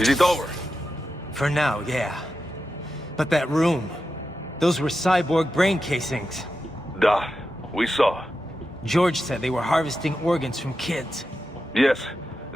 Is it over? For now, yeah. But that room, those were cyborg brain casings. Duh. We saw. George said they were harvesting organs from kids. Yes.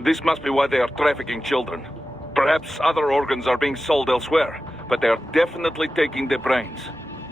This must be why they are trafficking children. Perhaps other organs are being sold elsewhere, but they are definitely taking the brains.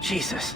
Jesus.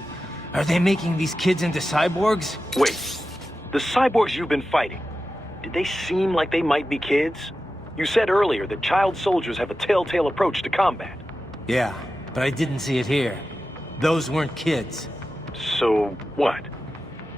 Are they making these kids into cyborgs? Wait. The cyborgs you've been fighting, did they seem like they might be kids? You said earlier that child soldiers have a telltale approach to combat. Yeah, but I didn't see it here. Those weren't kids. So, what?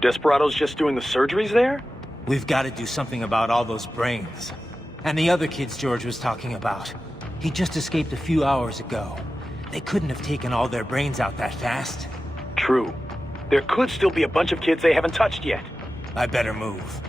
Desperados just doing the surgeries there? We've got to do something about all those brains. And the other kids George was talking about. He just escaped a few hours ago. They couldn't have taken all their brains out that fast. True. There could still be a bunch of kids they haven't touched yet. I better move.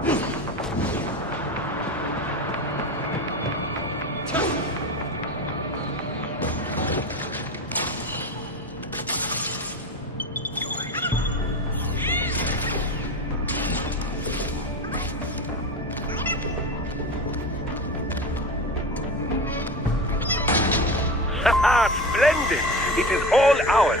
Haha, splendid! It is all ours.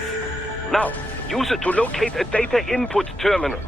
Now, use it to locate a data input terminal.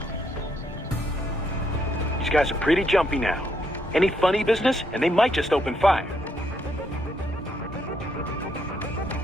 These guys are pretty jumpy now. Any funny business, and they might just open fire.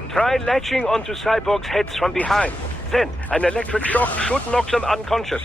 Try latching onto cyborgs' heads from behind. Then, an electric shock should knock them unconscious.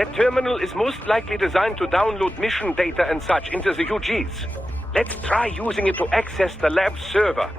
That terminal is most likely designed to download mission data and such into the UGs. Let's try using it to access the lab server.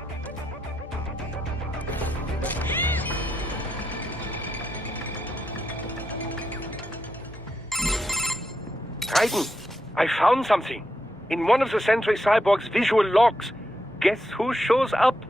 Raiden, I found something. In one of the Sentry Cyborg's visual logs. Guess who shows up?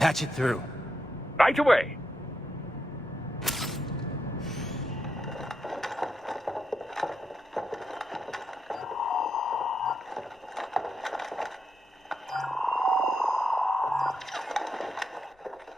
Patch it through. Right away.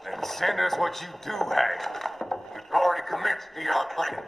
Then send us what you do have. We've already commenced the plan.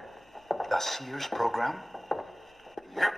The Sears program? Yep.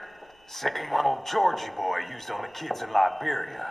Same one old Georgie boy used on the kids in Liberia.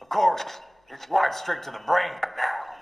Of course, it's right straight to the brain now.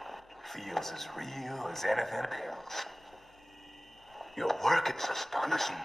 Feels as real as anything else. Your work is astonishing.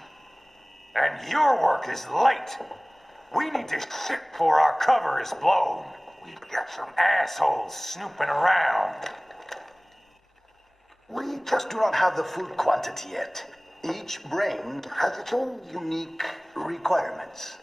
And your work is late. We need to sit before our cover is blown. We've got some assholes snooping around. We just do not have the full quantity yet. Each brain has its own unique requirements.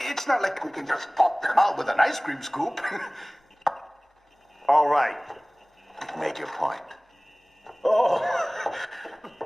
It's not like we can just pop them out with an ice cream scoop. All right. You've made your point. Oh,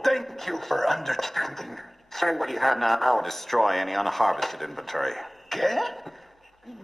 thank you for understanding. Send what you have now, or destroy any unharvested inventory. Okay?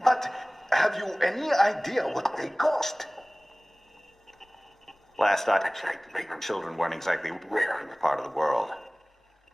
But have you any idea what they cost? Last I checked, the children weren't exactly rare in the part of the world.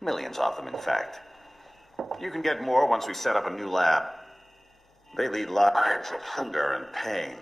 Millions of them, in fact. You can get more once we set up a new lab. They lead lives of hunger and pain.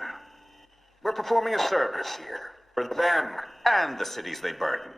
We're performing a service here. For them and the cities they burden.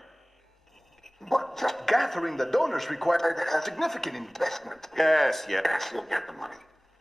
But just gathering the donors required a significant investment. Yes, you'll get the money.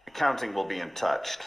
Accounting will be in touch.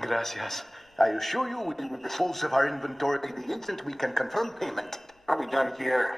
Gracias. I assure you we will dispose of our inventory the instant we can confirm payment. Are we done here?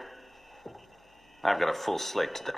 I've got a full slate today.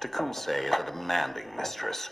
Tecumseh is a demanding mistress,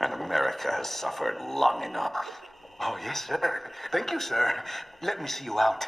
and America has suffered long enough. Oh, yes, sir. Thank you, sir. Let me see you out.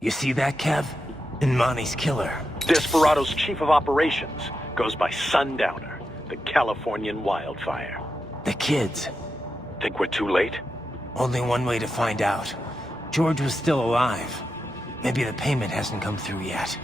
You see that, Kev? Imani's killer. Desperado's chief of operations goes by Sundowner, the Californian wildfire. The kids. Think we're too late? Only one way to find out. George was still alive. Maybe the payment hasn't come through yet.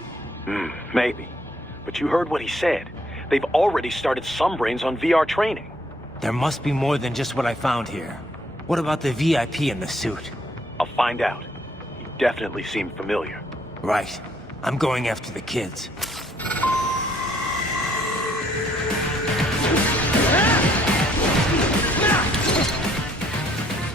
Maybe. But you heard what he said. They've already started some brains on VR training. There must be more than just what I found here. What about the VIP in the suit? I'll find out. He definitely seemed familiar. Right. I'm going after the kids.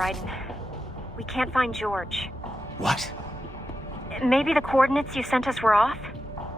Raiden. We can't find George. What? Maybe the coordinates you sent us were off?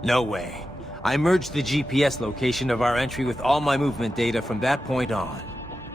No way. I merged the GPS location of our entry with all my movement data from that point on.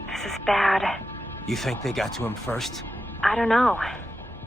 This is bad. You think they got to him first? I don't know.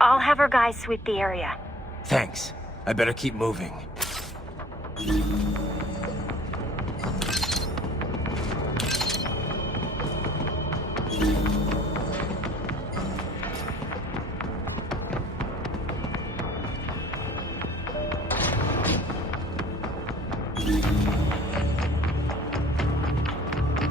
I'll have our guys sweep the area. Thanks. I better keep moving.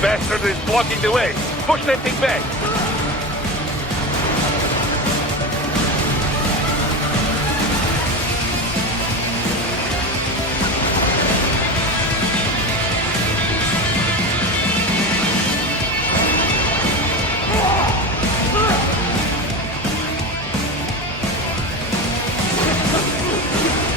Bastard is blocking the way. Push that thing back.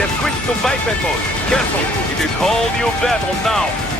They've switched to biped mode. Careful, it is whole new battle now.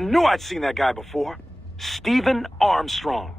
I knew I'd seen that guy before. Stephen Armstrong.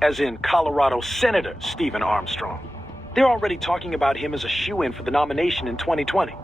As in Colorado Senator Stephen Armstrong. They're already talking about him as a shoo-in for the nomination in 2020.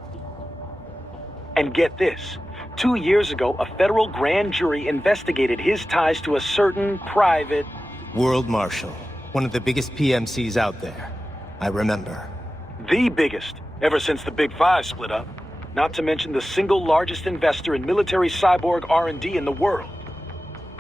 And get this. 2 years ago, a federal grand jury investigated his ties to a certain private... World Marshal. One of the biggest PMCs out there. I remember. The biggest, ever since the Big Five split up. Not to mention the single largest investor in military cyborg R&D in the world.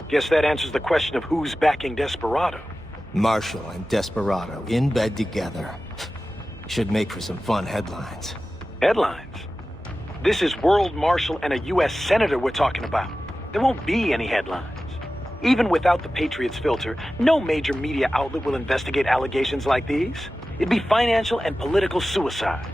Guess that answers the question of who's backing Desperado. Marshall and Desperado in bed together. Should make for some fun headlines. Headlines? This is World Marshal and a U.S. Senator we're talking about. There won't be any headlines. Even without the Patriots filter, no major media outlet will investigate allegations like these. It'd be financial and political suicide.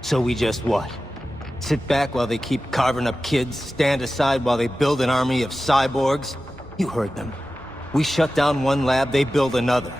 So we just what? Sit back while they keep carving up kids, stand aside while they build an army of cyborgs? You heard them. We shut down one lab, they build another.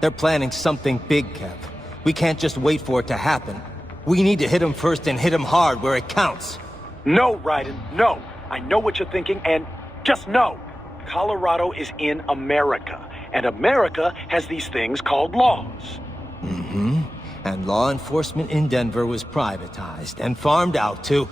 They're planning something big, Kev. We can't just wait for it to happen. We need to hit them first and hit them hard where it counts. No, Raiden, no. I know what you're thinking, and just no. Colorado is in America, and America has these things called laws. Mm-hmm. And law enforcement in Denver was privatized and farmed out to...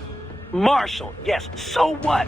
Marshall, yes, so what?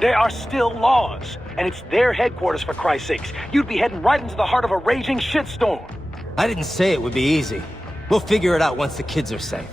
There are still laws, and it's their headquarters, for Christ's sakes. You'd be heading right into the heart of a raging shitstorm. I didn't say it would be easy. We'll figure it out once the kids are safe.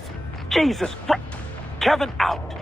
Jesus Christ. Kevin out.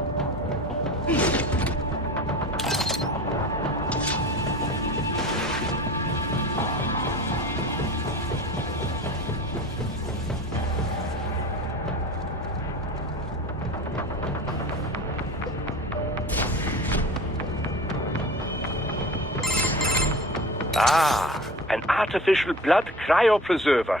Ah, an artificial blood cryopreserver.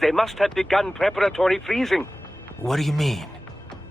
They must have begun preparatory freezing. What do you mean?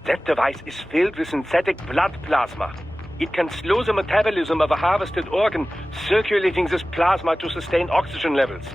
That device is filled with synthetic blood plasma. It can slow the metabolism of a harvested organ, circulating this plasma to sustain oxygen levels.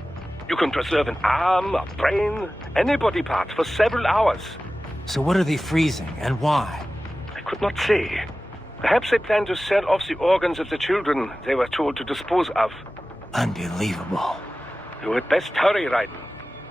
You can preserve an arm, a brain, any body part for several hours. So what are they freezing, and why? I could not say. Perhaps they plan to sell off the organs of the children they were told to dispose of. Unbelievable. You had best hurry, Raiden.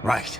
Right.